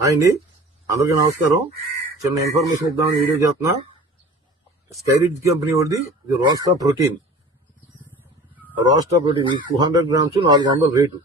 Hi అండి, అందరికీ నమస్కారం. చిన్న ఇన్ఫర్మేషన్ ఇద్దామని వీడియో చేస్తున్నా. స్కైరిడ్జ్ కంపెనీ వాడిది ఇది రోస్టా ప్రోటీన్. ఇది 200 గ్రామ్స్ 400 రేటు.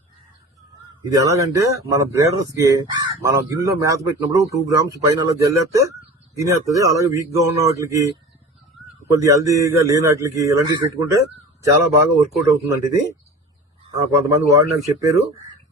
ఇది ఎలాగంటే మన బ్రేడర్స్ కి మనం గిన్నెలో మేత పెట్టినప్పుడు 2 గ్రామ్స్ పైన అలా జల్లేస్తే తినేస్తుంది. అలాగే వీక్ గా ఉన్న వాటికి, కొద్ది హెల్దీగా లేని వాటికి ఇలాంటివి పెట్టుకుంటే చాలా బాగా వర్కౌట్ అవుతుందండి. ఇది కొంతమంది వాడినాక చెప్పారు.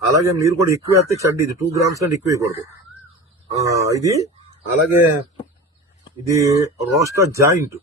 అలాగే మీరు కూడా ఎక్కువ వేస్తే చెడ్డ. ఇది 2 గ్రామ్స్ కంటే ఎక్కువ వేయకూడదు ఇది. అలాగే ఇది రోస్టా జాయింట్.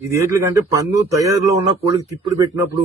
ఇది ఏంటికంటే పన్ను తయారులో ఉన్న కోళ్ళకి తిప్పుడు పెట్టినప్పుడు,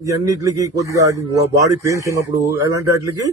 ఇవన్నిటికి కొద్దిగా బాడీ పెయిన్స్ ఉన్నప్పుడు అలాంటి వాటికి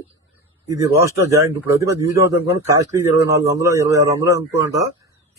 ఇది రోస్టా జాయింట్. ఇప్పుడు అయితే పెద్ద యూజ్ అవుతుంది అనుకోండి. కాస్ట్లీ 2400 2600 అనుకోంట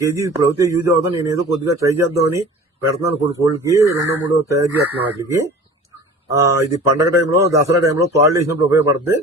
కేజీ. ఇప్పుడు అయితే యూజ్ అవుతాం. నేను ఏదో కొద్దిగా ట్రై చేద్దామని పెడుతున్నాను. కొన్ని కోళ్ళకి 2-3 తయారు చేస్తున్నాను వాటికి. ఇది పండగ టైంలో, దసరా టైంలో తోళ్ళు వేసినప్పుడు ఉపయోగపడుతుంది.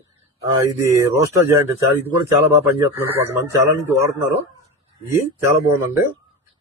ఇది రోస్టా జాయింట్. ఇది కూడా చాలా బాగా పనిచేస్తున్నారు. కొంతమంది చాలా నుంచి వాడుతున్నారు. ఇది చాలా బాగుందండి.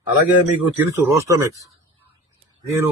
అలాగే మీకు తెలుసు రోస్టామెక్స్. నేను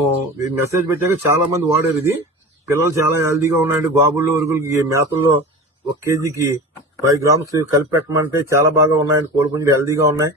మెసేజ్ పెట్టాక చాలా మంది వాడారు. ఇది పిల్లలు చాలా హెల్దీగా ఉన్నాయండి. బాబుల్లో ఉరుగులకి మేతల్లో 1 కేజీకి 5 గ్రామ్స్ కలిపి పెట్టమంటే చాలా బాగా ఉన్నాయండి. కోడిపుంజులు హెల్దీగా ఉన్నాయి.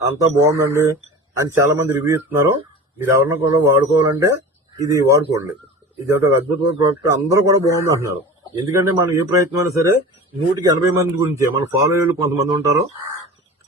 అంతా బాగుందండి అని చాలా మంది రివ్యూ ఇస్తున్నారు. మీరు ఎవరన్నా కూడా వాడుకోవాలంటే ఇది వాడుకోండి. ఇది ఒక అద్భుతమైన ప్రోడక్ట్. అందరూ కూడా బాగుంది అంటున్నారు. ఎందుకంటే మనం ఏ ప్రయత్నం అయినా సరే 100కి 80 మంది గురించే మన ఫాలోవర్లు కొంతమంది ఉంటారు.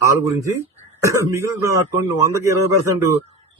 వాళ్ళ గురించి మిగిలిన 100కి 20%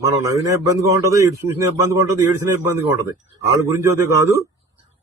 మనం నవ్విన ఇబ్బందిగా ఉంటది, ఇటు చూసిన ఇబ్బందిగా ఉంటది, ఏడిసిన ఇబ్బందిగా ఉంటది. వాళ్ళ గురించి అయితే కాదు.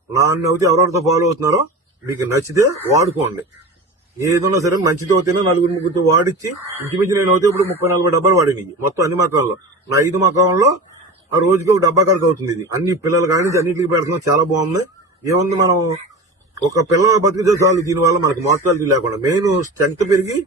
నన్ను అయితే ఎవరెవరితో ఫాలో అవుతున్నారో మీకు నచ్చితే వాడుకోండి. ఏదన్నా సరే మంచితో అయితేనే 4-3 వాడిచ్చి ఇంచుమించి నేను అయితే ఇప్పుడు 30-40 డబ్బాలు వాడినాయి మొత్తం అన్ని మకాల్లో. నా 5 మకాలంలో ఆ రోజుకి 1 డబ్బా కడుకు అవుతుంది. ఇది అన్ని పిల్లలు కానీ అన్నింటికి పెడుతున్నాం. చాలా బాగుంది. ఏముంది, మనం ఒక పిల్లల బతికితే చాలు. దీనివల్ల మనకు మార్టాలిటీ లేకుండా మెయిన్ స్ట్రెంగ్త్ పెరిగి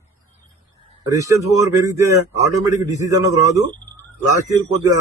రెసిస్టెన్స్ పవర్ పెరిగితే ఆటోమేటిక్ డిసీజ్ అన్నది రాదు. లాస్ట్ ఇయర్ కొద్దిగా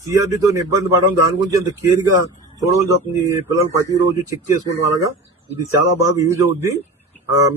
సిఆర్డీతో ఇబ్బంది పడడం, దాని గురించి అంత కేర్ గా చూడవలసి వస్తుంది. పిల్లలు ప్రతిరోజు చెక్ చేసుకుంటాం. అలాగా ఇది చాలా బాగా యూజ్ అవుద్ది.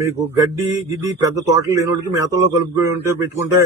మీకు గిడ్డి పెద్ద తోటలు లేని వాళ్ళకి మేతల్లో కలుపుకుంటే పెట్టుకుంటే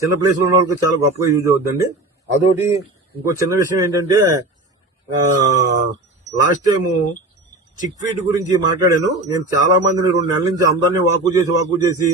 చిన్న ప్లేస్ లో ఉన్న వాళ్ళకి చాలా గొప్పగా యూజ్ అవుతుందండి. అదొకటి. ఇంకో చిన్న విషయం ఏంటంటే, లాస్ట్ టైం చిక్ ఫీడ్ గురించి మాట్లాడాను. నేను చాలా మందిని 2 నెలల నుంచి అందరినీ వాకు చేసి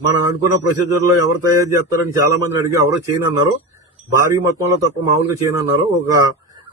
మనం అనుకున్న ప్రొసీజర్ లో ఎవరు తయారు చేస్తారని చాలా మందిని అడిగి ఎవరో చేయనన్నారు. భారీ మొత్తంలో తప్ప మామూలుగా చేయనన్నారు. ఒక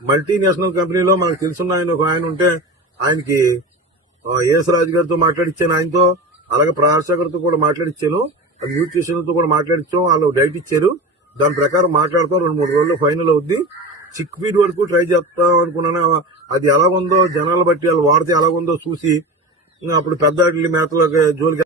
మల్టీనేషనల్ కంపెనీలో మనకు తెలుసున్న ఆయన ఒక ఆయన ఉంటే ఆయనకి ఏఎస్ రాజు గారితో మాట్లాడిచ్చాను. ఆయనతో అలాగే ప్రకాశ్ కూడా మాట్లాడిచ్చాను. న్యూట్రిషన్ తో కూడా మాట్లాడిచ్చాం. వాళ్ళు డైట్ ఇచ్చారు. దాని ప్రకారం మాట్లాడుతాం. 2-3 రోజుల్లో ఫైనల్ అవుద్ది. చిక్ ఫీడ్ వరకు ట్రై చేస్తాం అనుకున్నాను. అది ఎలాగుందో జనాలు బట్టి వాళ్ళు వాడితే ఎలాగుందో చూసి అప్పుడు పెద్ద మేతలకు జోలికి